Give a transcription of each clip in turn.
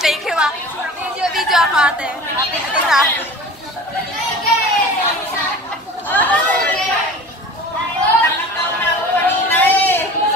Thank you, ma. Video ako, ate. Tita.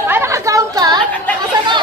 Ay, nakagaon ka? Asa na?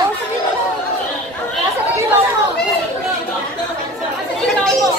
Asa na gilaw mo? Asa gilaw mo?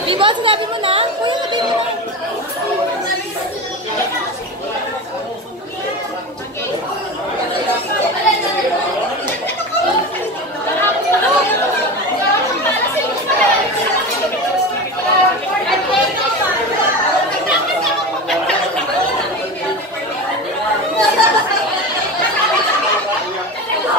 Di ba? Sinabi mo na? Kuya, sabi mo na.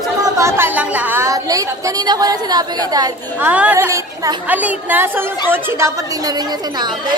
Sa mga bata lang lahat. Late. Kanina ko na sinabi kay Daddy. Pero late na. Late na. So yung kotse dapat din na rin niya sinabi.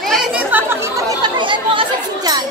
Hindi, papakita-kita kay ano kasi si Jan.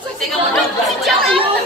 Si Jan yun.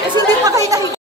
Kasi hindi pa kayo nahiga.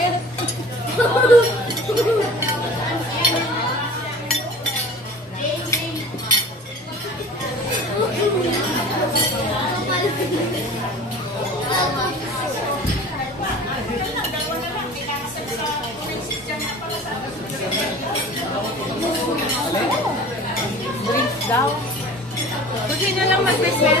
Gusto nyo lang mag-present?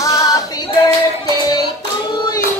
Happy birthday to you.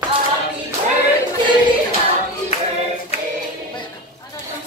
Happy birthday. Happy birthday.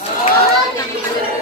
Happy birthday.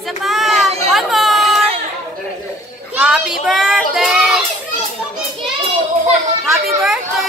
Sama! One more! Happy birthday! Happy birthday!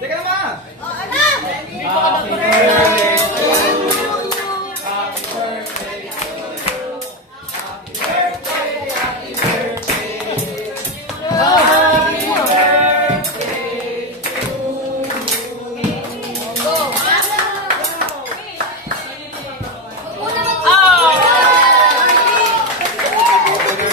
Teka naman! Happy birthday!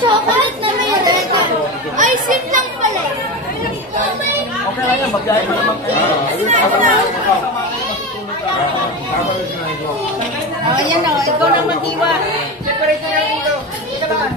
chocolate na may red. Ay, sweet lang pala. Okay lang yan, mag-gaya pa naman kayo. Ayan o, ikaw na magdiwa. Separate na dito. Dito ba?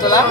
Ito lang?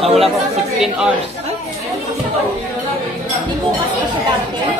Wala pa 16 hours.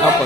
Opo.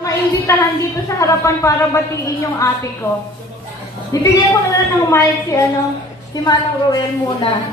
Maimbitahan dito sa harapan para batiin yung ate ko. Ibigay ko na lang ng mic si Manang Roel muna.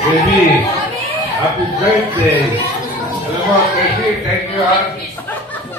Baby, happy birthday! Alam mo, kasi thank you ha.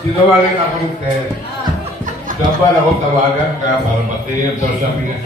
Tinawagan ako ng Ted. Dapat ako tawagan ka para matingin ito. Sabi niya,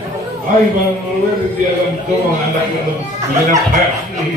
ay, Manang Noel, hindi alam ito. Ang anak ko bigyan ng party.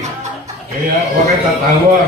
Kaya huwag kayo tatawa.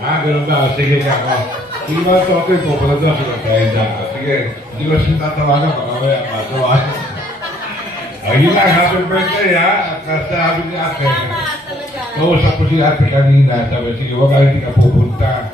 Ganun ba? Sige ka ako. Hindi ba ito ako ito? Pala ito sila tayo dyan. Sige, hindi ko siya tatawagan. Pagkawaya, matawagan. Ayun lang, happy birthday ha. At sabi ni ate, kausap ko si ate kanina. Sabi, sige, huwag ka hindi ka pupunta.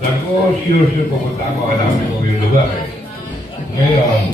Sabi ko, sure pupunta ako. Hanapin ko yung lugar eh. Ngayon,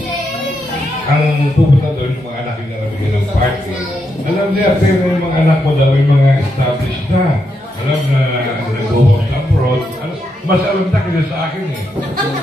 ang pupunta doon yung mga anak niya na bigyan ng party. Alam niya, pero yung mga anak mo daw yung mga established na. Alam na nag-walk sa abroad. Mas alam na kaya sa akin eh.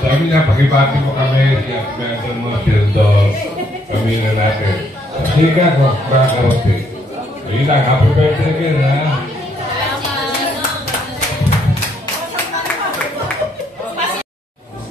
Sabi niya, pakibati mo kami, siya meron mo, siya doon, pamilya natin. Sige ka ako, makakarote. Ayun lang, happy birthday again ha.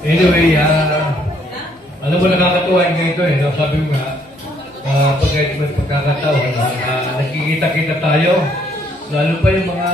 Anyway, alam mo nakakatuwa yung ganito eh. No? Sabi mo nga, pag may pagkakataon, nakikita-kita tayo. Lalo pa yung mga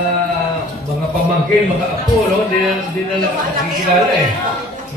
pamangkin, mga apo, no? Hindi na nakikilala eh.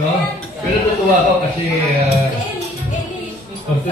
No? Pero natutuwa ako kasi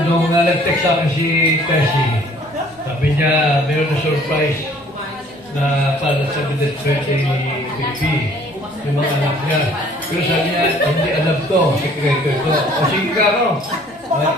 nung nag-text sa akin si Tessie, sabi niya, meron na surprise na para sa birthday ni Baby, yung mga anak niya. Pero sabi niya, hindi alam to, sekreto ito. O sige ka ako. At,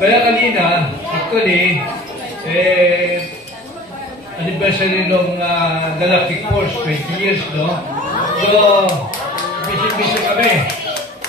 kaya kanina, actually, anniversary ng Galactic Force, 20 years, no? So, busy kami.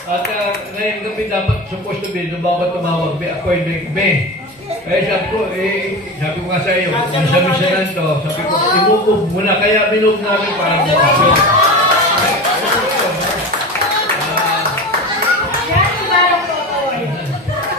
At ngayong gabi dapat supposed to be, nung baka tumawag, may appointment kami. Kaya sabi ko nga sa iyo, misa-misa lang to, sabi ko, imumove muna, kaya minove namin para bukas.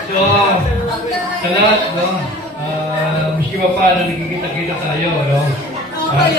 So, sa lahat, no? Miski pa paano, nakikita-kita tayo, no? At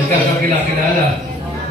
nagkakakilala,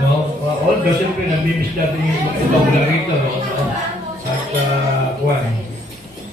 no? Although, siyempre, namimiss natin yung ibang larito, no? At,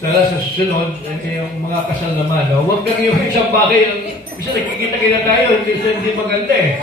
Tala sa susunod, yung mga kasal naman, no? Huwag lang yung isang bagay, isa nakikita-kita tayo, hindi maganda eh.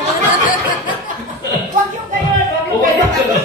Huwag yung ganyan, Huwag yung ganyan.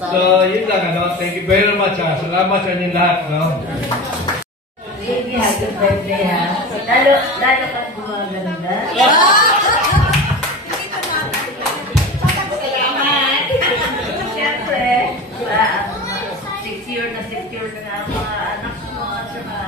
So, yun lang, ano? Thank you very much, ha? Salamat sa inyong lahat, no? Baby, happy birthday, ha? Lalo kang gumaganda. Salamat! Siyempre, secure ka na ang mga anak mo at saka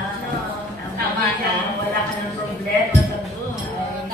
tama ka, wala ka ng problema sa buhay.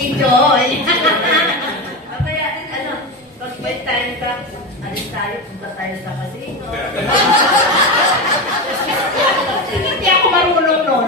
Enjoy! Kaya, pag may time ka, Alis tayo, punta tayo sa casino. Hindi ako marunong nun.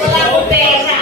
Wala akong pera.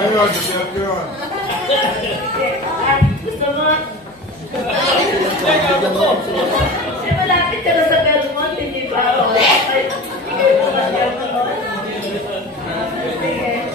Ayun, yun. Gusto mo? Eh, malapit ka na sa Belmont, hindi ba?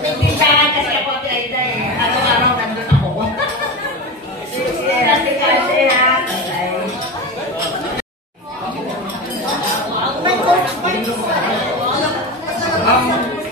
Hindi sana kasi ako ay araw-araw nandun ako. Kasi ha.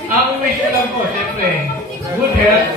Ang wish ko lang po, siyempre, good health,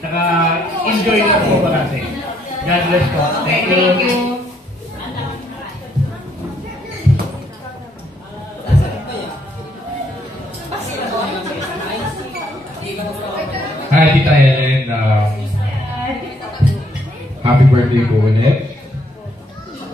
saka enjoy lang po parati. God bless po. Thank you. Hi, Tita Helen. Happy birthday po ulit.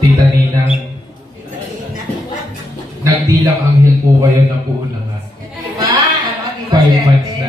Tita Ninang, nagdilang anghel po kayo na po na nga. 5 months na.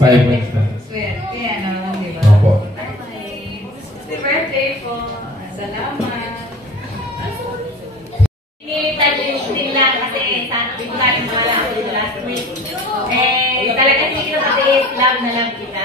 5 months na. Swerte, ano, di ba? Opo. Happy birthday po. Salamat. Ini-tradition lang kasi sa biglating wala last week. Eh, talaga hindi ko matiis. Love na lang kita.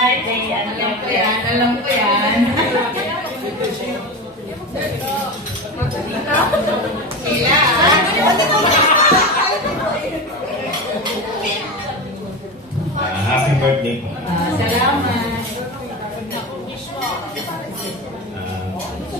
Birthday. Alam ko yan. Alam ko yan. Sila. Happy birthday po. Salamat.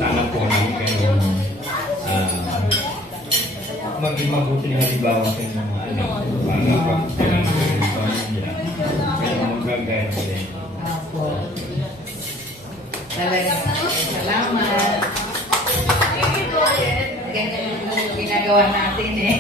Sana po namin kayo maging mabuti na halimbawa sa mga anak para pag nila kayo magagaya na din. Talaga. Salamat. Ganyan yung ginagawa natin eh.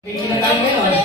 Bigyan lang ngayon.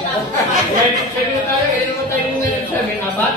Sabi mo tayo, kailan mo tayo nung nagsabi, apat?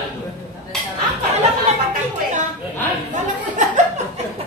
Kala ko naman tayo eh. Ha?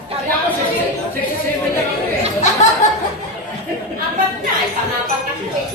Kaya ako 67 na kami eh. Apat na, pang-apat na ko eh.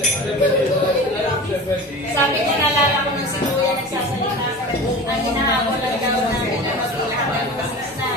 Sabi niya, nalala ko ng si Kuya nagsasalita. Ang hinahabol lang daw namin na mag-ilang ng pasis na.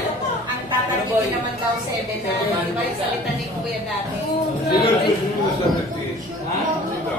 Ang tatargetin naman daw 7 na. Diba yung salita ni Kuya dati? Sino susunod sa pagtis? Sino?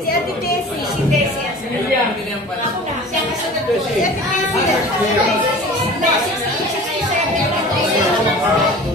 Si Ate Tessie, si Tessie ang sunod. Ako na, siya ang sunod ko. Si Ate Tessie. Na, 67.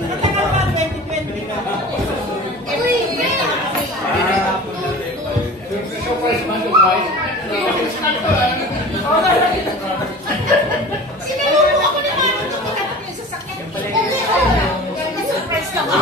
Matagal pa, 2020 pa. Uy, Surprise man, surprise. sinalo mo ako naman. Tumatapos yung sasakyan. Surprise ka ba?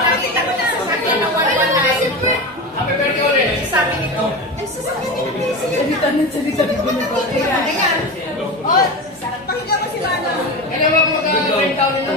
Nakita ko na sasakyan na wala. Happy birthday ulit. Sabi nito, ay sasakyan ni Tessie. Salita. Teka. Oh, pakinggan mo si Mano. Kailan ba mag-10 taon nito?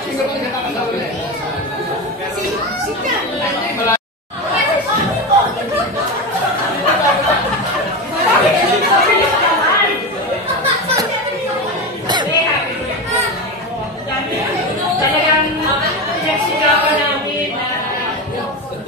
Sino ba nagkakataon ulit? Si Kat. Talagang nagsikapan namin na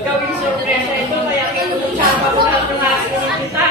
gawing sorpresa ito. Kaya kinukutsama ko lang ng aking kita.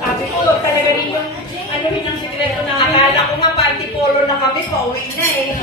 Sabi ko, talaga rin yung ano rin ang sikreto na Akala ko nga polo na kami, pauwi na eh.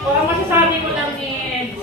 O, ang masasabi ko lang din,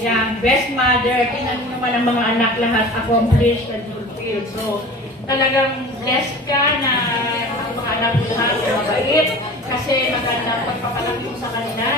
yan, best mother, tingnan mo naman ang mga anak lahat accomplished and fulfilled. So, talagang blessed ka na ang mga anak lahat mabait kasi maganda ang pagpapalaki mo sa kanila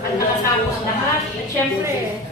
at nakatapos lahat. At syempre,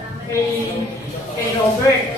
kay Robert,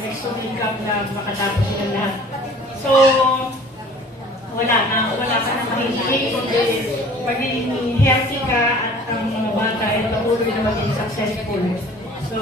next to make-up na makatapos sila lahat. So, wala ka na mahihiling kundi magiging healthy ka at ang mga bata ay patuloy na maging successful. So,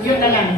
yun na lang.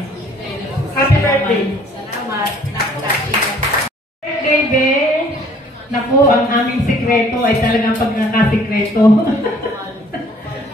Happy birthday! Salamat. Birthday, Be! Naku, ang aming sekreto ay talagang pagkakasekreto.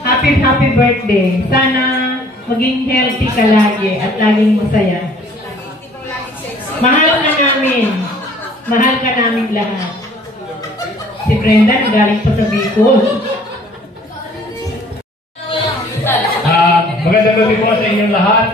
Happy birthday! Sana maging healthy ka lagi at laging masaya. Mahal ka namin. Mahal ka namin lahat. Si Brenda nagaling pa sa Bicol. Magandang gabi po sa inyong lahat.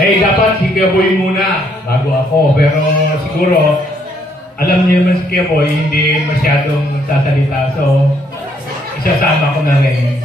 Dapat si Keboy muna bago ako. Pero siguro, alam niyo naman si Keboy, hindi masyadong nagsasalita. So, isasama ko na rin.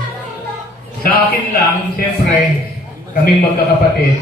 Sa akin lang, siyempre, kaming magkakapatid.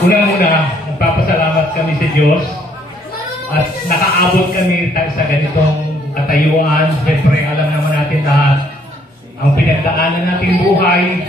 Unang-una, nagpapasalamat kami sa Diyos at nakaabot kami sa ganitong katayuan. Siyempre, alam naman natin lahat, ang pinagdaanan nating buhay,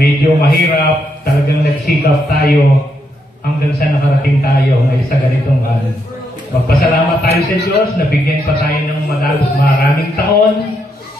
medyo mahirap, talagang nagsikap tayo hanggang sa nakarating tayo ngayon sa ganitong magpasalamat tayo sa Diyos, nabigyan pa tayo ng maraming taon,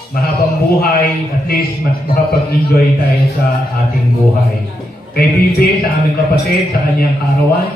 mahabang buhay, at least makapag-enjoy tayo sa ating buhay. Kay Bibi, sa aming kapatid, sa kanyang kaarawan,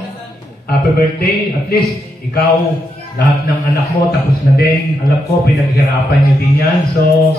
happy birthday. At least, ikaw, lahat ng anak mo, tapos na din. Alam ko, pinaghirapan niyo din yan. So,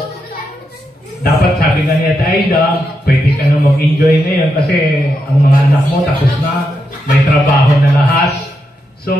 dapat sabi nga niya, Aida, pwede ka na mag-enjoy ngayon kasi ang mga anak mo, tapos na, may trabaho na lahat. So,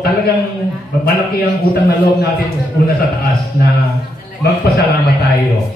talagang malaki ang utang na loob natin una sa taas na magpasalamat tayo.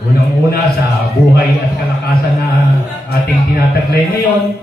Unang-una sa buhay at kalakasan na ating tinataglay ngayon,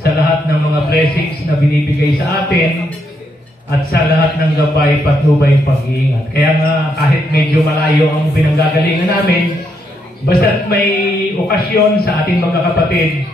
sa lahat ng mga blessings na binibigay sa atin, at sa lahat ng gabay, patnubay, pag-iingat. Kaya nga, kahit medyo malayo ang pinanggagalingan namin, basta't may okasyon sa ating mga kapatid,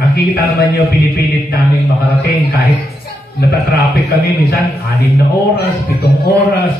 nakikita naman nyo, pinipilit namin makarating kahit natatraffic kami, minsan 6 na oras, 7 oras.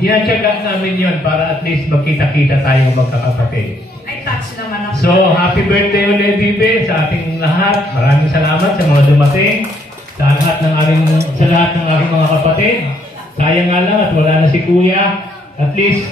Tinatsaga namin yon para at least magkita-kita tayo magkakapatid. Ay, touch naman ako. So, happy birthday ulit, Bibi, sa ating lahat. Maraming salamat sa mga dumating, sa lahat ng aking mga kapatid. Sayang nga lang at wala na si Kuya. At least,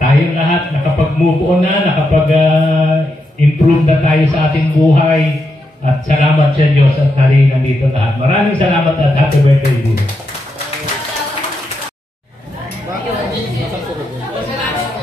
tayo lahat nakapag-move on na, nakapag-improve na tayo sa ating buhay. At salamat sa Diyos at narinig dito lahat. Maraming salamat at happy birthday, Bibi.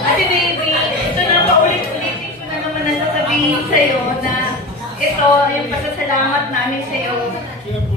Ate Baby, ito na paulit-ulitin ko na naman ang sasabihin sa'yo na ito yung pasasalamat namin sa'yo.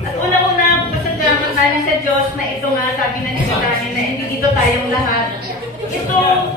At una-una, pasasalamat namin sa Diyos na ito nga, sabi na ni Dani, na hindi dito tayong lahat. Itong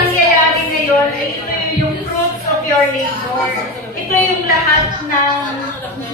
nangyayari ngayon ay ito yung fruits of your labor. Ito yung lahat ng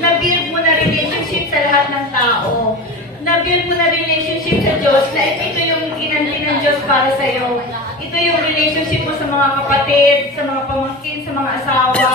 na-build mo na relationship sa lahat ng tao. Na-build mo na relationship sa Diyos na ito yung ginanti ng Diyos para sa'yo. Ito yung relationship mo sa mga kapatid, sa mga pamangkin, sa mga asawa,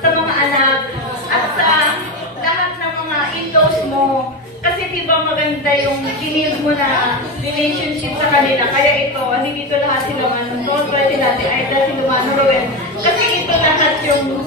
sa mga anak, at sa lahat ng mga in-laws mo. Kasi diba maganda yung ginild mo na relationship sa kanila. Kaya ito, hindi dito lahat si Lumano. Don't pwede natin, ay dahil si Lumano Roel. Kasi ito lahat yung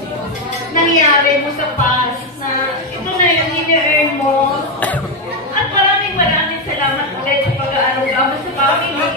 nangyari mo sa past. Na ito na yung ini-earn mo. At maraming salamat ulit sa pag-aaruga mo sa family.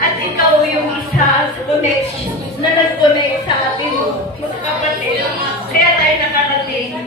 At ikaw yung isa sa connection na nag-connect sa atin magkakapatid. Kaya tayo nakarating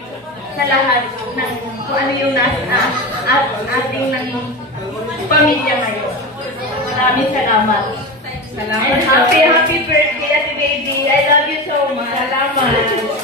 sa lahat ng kung ano yung nasa at ating ng pamilya ngayon. Maraming salamat. And happy birthday, Ate Baby. I love you so much.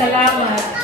Salamat.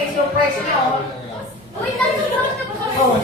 May surprise na, oh. Oh.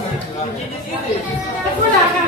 Ba't wala ka?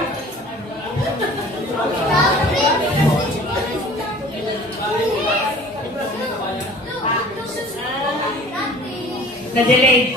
Na-delay.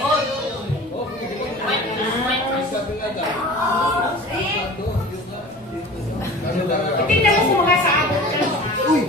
Tingnan mo kung sa abot ka. Uy!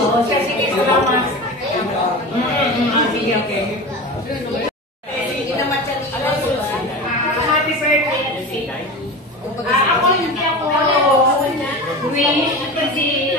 Oo, sige, salamat. Sige, okay. Happy birthday. Ako hindi ako wish kasi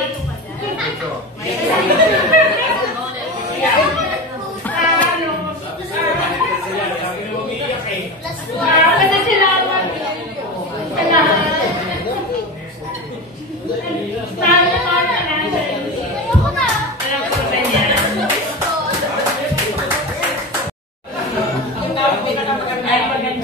pasasalamat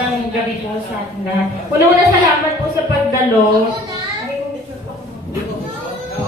magandang gabi po sa ating lahat. Una-una salamat po sa pagdalo.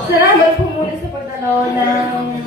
Salamat po muna sa pagdalo ng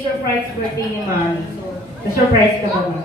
surprise birthday ni Ma'am. Na-surprise ka ba, Ma'am?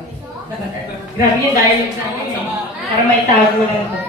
Grabe yung dialogue sa akin eh. Para maitago lang ito.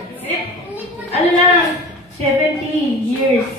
Ano lang, 70 years.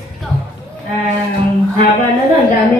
Haba na lang, dami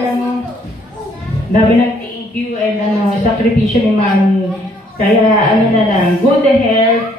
ng thank you and sakripisyo ni Ma'am. Kaya ano na lang, good health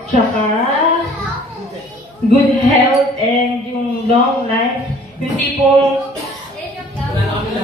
and yung long life. Yung tipong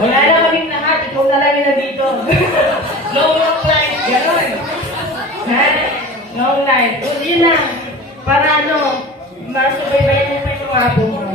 wala na kaming lahat, ikaw na lang yun na dito. Long life, gano'n. Long life. Yun lang. Para masubaybayan mo pa yung mga apo mo.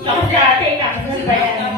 Ako si ate, kakasal pa yan.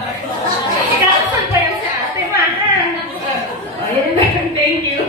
Kakasal pa yan si ate, mahal. Ayun lang, thank you.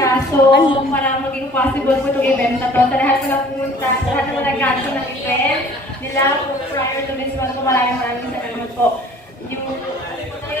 Kaso, para maging possible po itong event na to, sa lahat mo lang pumunta, sa lahat mo nag-cancel ng event nila, prior to this one po, maraming salamat po. Yung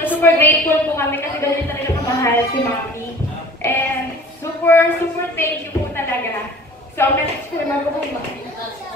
super grateful po kami kasi ganun talaga kamahal si Mami. And super thank you po talaga. So, ang message ko naman po Mami.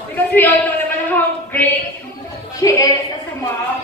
Because we all know naman how great she is as a mom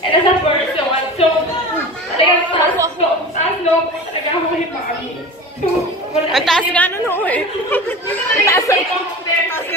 and as a person. So, talagang taas loob po talaga ako kay Mami. Ang taas nga nun eh. Ang taas nga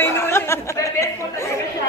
nun. Best po talaga siya.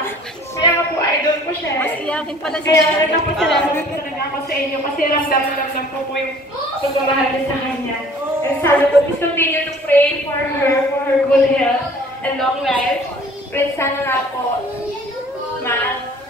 Kaya nga po, idol ko siya. Kaya nagpapasalamat ko talaga ako sa inyo kasi ramdam po yung pagmamahal niya sa kanya. And sana po, please continue to pray for her good health and long life. And sana nga po,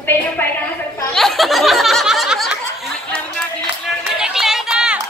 tayo yung pa ikakasag pa. Dineclare na!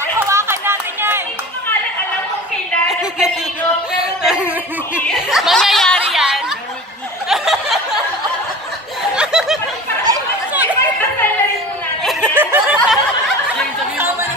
Hawakan natin yan! Alam ko kailangan kanino, pero Mangyayari yan!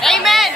Amen!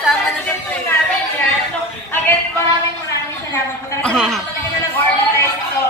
Tama na din po natin yan. So, again, maraming salamat po. Talaga na nag-organize ito.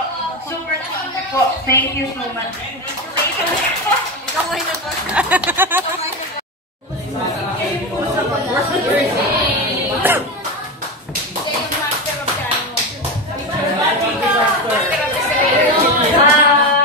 Super thank you po. Thank you so much. Thank you po. Kamay na po.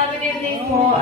Good evening po.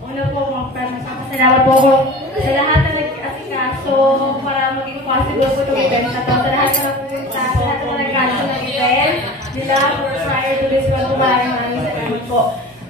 Una po, magpapasalamat po ako sa lahat na nag-asikaso para maging possible po itong event na to. Sa lahat na nagpupunta, sa lahat na nag-cancel ng event nila prior to this one po, maraming salamat po.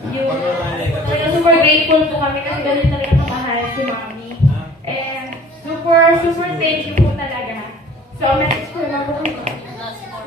Talagang super grateful po kami kasi ganun talaga kamahal si Mami. And super thank you po talaga. So, message ko naman po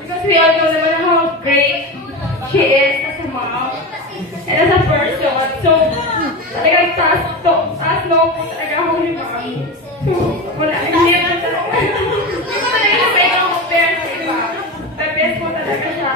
because we all know naman how great she is as a mom and as a person. So, talagang taas loob po talaga ako ni Mami. So, wala, hindi na talaga. Hindi ko talaga na may compare sa iba. The best po talaga siya.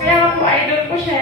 Kaya nga po, idol ko siya.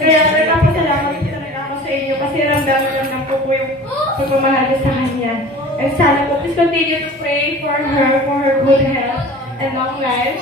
Kaya nagpapasalamat ko talaga ako sa inyo kasi ramdam po yung pagmamahal sa kanya. And sana po, please continue to pray for her good health and long life.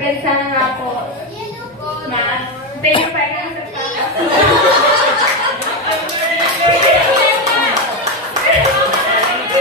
And sana nga po, tayo pa yung sa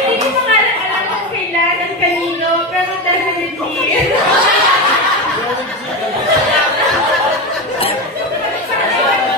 hindi ko nga alam kung kailangan kanino, pero definitely.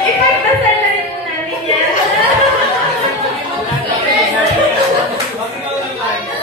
Ipagdasal na rin po namin yan.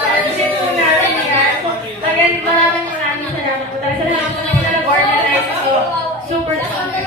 Ipagdasal po namin yan. Again, maraming salamat po. Sa lahat po namin na nag-organize ito. Super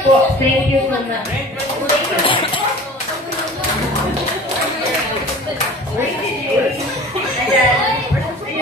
po. Thank you so much. Ayan,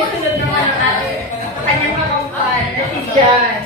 sunod naman ang ating kanyang kakampan na si John.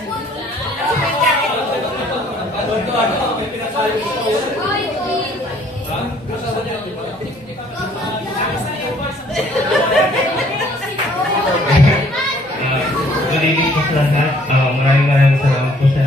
Good evening po sa lahat. Maraming salamat po sa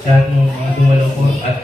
lahat ng mga dumalo po at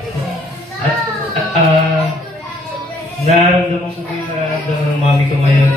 nararamdaman ko yung nararamdaman ng mami ko ngayon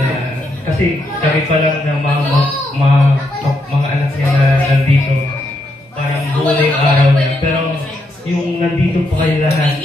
kasi kami pa lang na mga anak niya na nandito parang buo na yung araw niya pero yung nandito po kayo lahat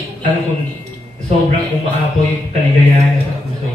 sobrang umaapo yung kaligayahan niya sa puso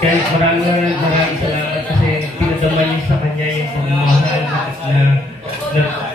kaya maraming salamat kasi pinadaman niyo sa kanya yung pagmamahal na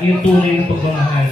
yung tunay na pagmamahal.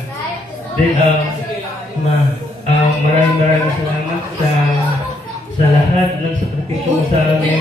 Then, maraming salamat sa lahat ng sakripisyo mo sa amin,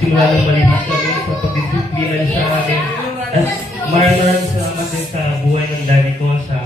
simula ng malinis kami sa pagdisiplina sa amin. At maraming salamat din sa buhay ng daddy ko sa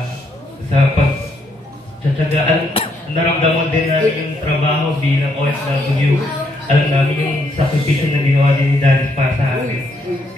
pagtsatsagaan. Naramdaman din namin yung trabaho bilang OFW. Alam namin yung sakripisyo na ginawa din ni daddy para sa amin.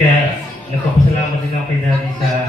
Kaya nagpapasalamat din ako kay daddy sa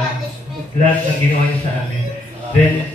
lahat ng ginawa niya sa amin. Then,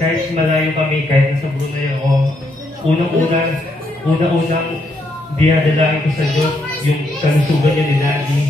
kahit malayo kami, kahit nasa Brunei ako, unang dinadalangin ko sa Diyos yung kalusugan niyo ni Daddy,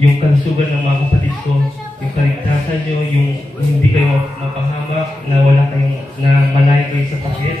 yung kalusugan ng mga kapatid ko, yung kaligtasan niyo, yung hindi kayo mapahamak, na wala kayong, na malayo kayo sa sakit.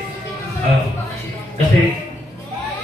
Kasi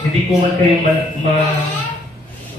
hindi ko man kayo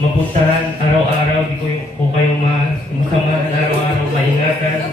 mapuntahan araw-araw, hindi ko kayo masamahan araw-araw, maingatan,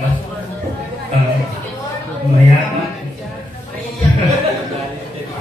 mayaman.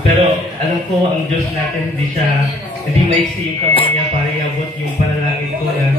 Pero alam ko ang Diyos natin hindi maiksi yung kamay niya para iabot yung panalangin ko na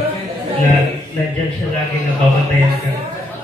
nandyan siya lagi na babantayan ka.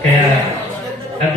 Kaya ano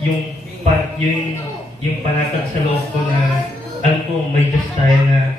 yung panatag sa loob ko na alam ko may Diyos tayo na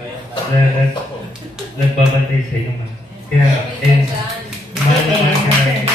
nagbabantay sa iyo. Kaya mahal na mahal ka rin.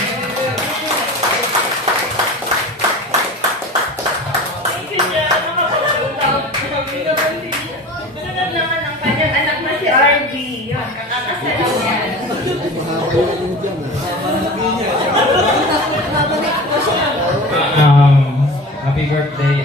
Happy birthday.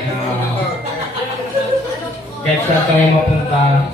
Kahit saan kami mapunta,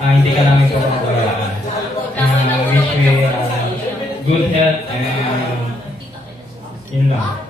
hindi ka namin pagpapalaan. Wish you good health and yun lang.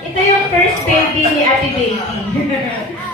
Ito yung first baby ni Ate Baby.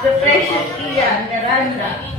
The precious Iya Miranda.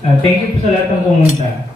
Thank you po sa lahat ng pumunta.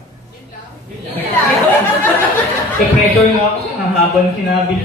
I-pressure mo ako ang habang sinabi.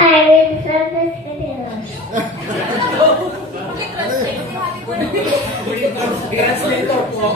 I will send this video. Translator po.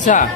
Isa.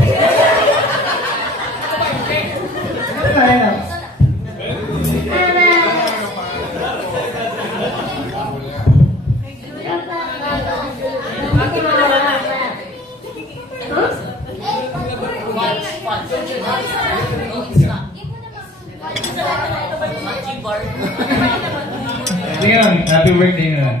Happy birthday na.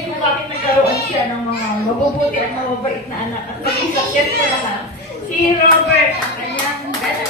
Kung bakit nagkaroon siya ng mga mabubuti at mababait na anak at maging successful lahat. Si Robert, ang kanyang best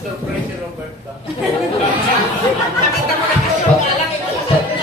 Surprise si Robert.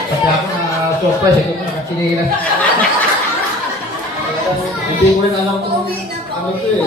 Pati ako na surprise, ito mo nakachinilas. Hindi ko rin alam kung ano ito eh.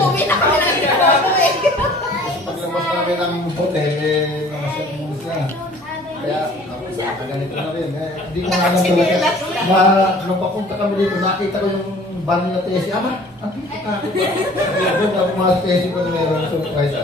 Paglabas namin ng hotel, nasa siya. Kaya ako ganito na rin. Hindi ko alam talaga. Nung papunta kami dito, nakita ko yung van nila Tessie. Ama, ang pitik ako. Doon ako mga Tessie ko na meron surprise.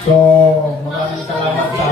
So, maraming salamat sa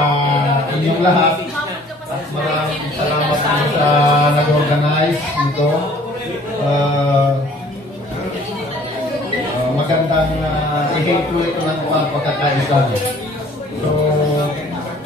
inyong lahat at maraming salamat sa nag-organize nito. Magandang i-include ito ng mga pagkakaisa. So,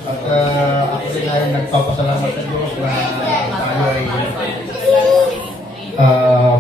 at ako din ay nagpapasalamat sa Diyos na tayo ay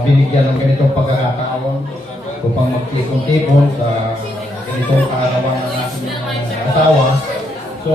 binigyan ng ganitong pagkakataon upang magtipon-tipon sa ganitong kaarawan ng ating asawa. So,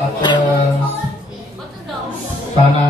at sana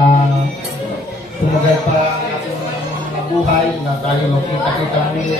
tumagal pa ang ating buhay na tayo magkita-kita muli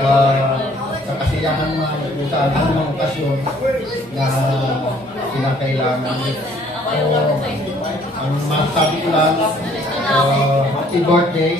sa kasiyahan sa anumang okasyon na kinakailangan. So, ang masasabi ko lang, happy birthday,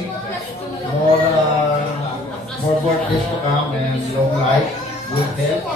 more birthdays to come and long life, good health.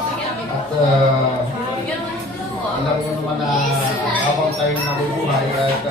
At alam mo naman na habang tayo nabubuhay at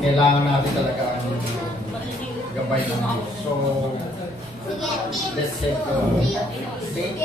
kailangan natin talaga ang gabay ng Diyos. So, let's take faith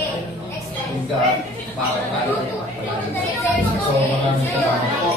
in God para tayo ay magpalagay. So, maraming salamat po.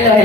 Hello.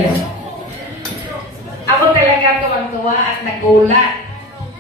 Ako talaga tuwang-tuwa at nagulat.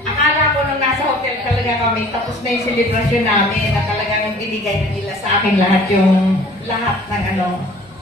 Akala ko nung nasa hotel talaga kami, tapos na yung selebrasyon namin na talagang binigay nila sa akin lahat ng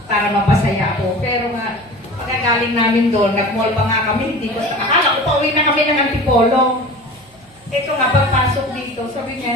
para mapasaya ako. Pero nga, pagkagaling namin doon, nag-mall pa nga kami, hindi ko, akala ko pauwi na kami ng Antipolo. Ito nga, pagpasok dito, sabi ko,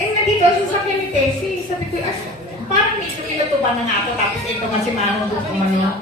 nandito ang sasakyan ni Tessie. Sabi ko, parang dito inutuban na nga ako, tapos ito nga si Manong doon kumano.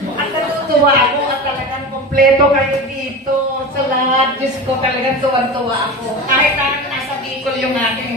At natutuwa ako at talagang kompleto kayo dito sa lahat. Diyos ko, talagang tuwan-tuwa ako. Kahit na nasa Bicol yung aking,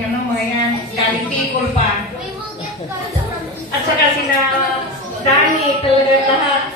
galing Bicol pa. At saka sina Danny, talagang lahat.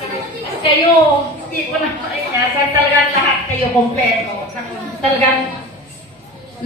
Kayo, hindi ko na mainyasan, talagang lahat kayo kompleto. Talagang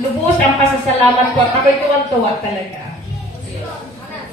lubos ang pasasalamat ko at ako'y tuwan-tuwa talaga.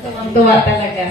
Tuwan-tuwa talaga.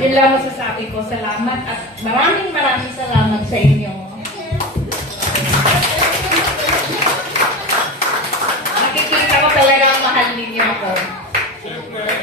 Yun lang masasabi ko. Salamat at maraming salamat sa inyo. Nakikita ko talaga ang mahal ninyo ako.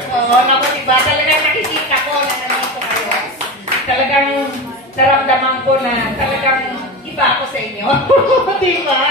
Oo, naku, diba? Talagang nakikita ko na nandito kayo. Talagang naramdaman ko na talagang iba ako sa inyo. Diba?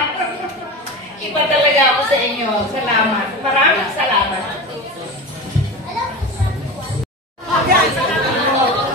Iba talaga ako sa inyo. Salamat. Maraming salamat.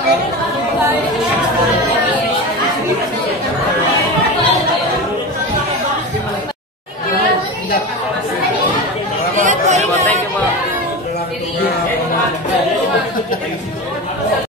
Thank you po.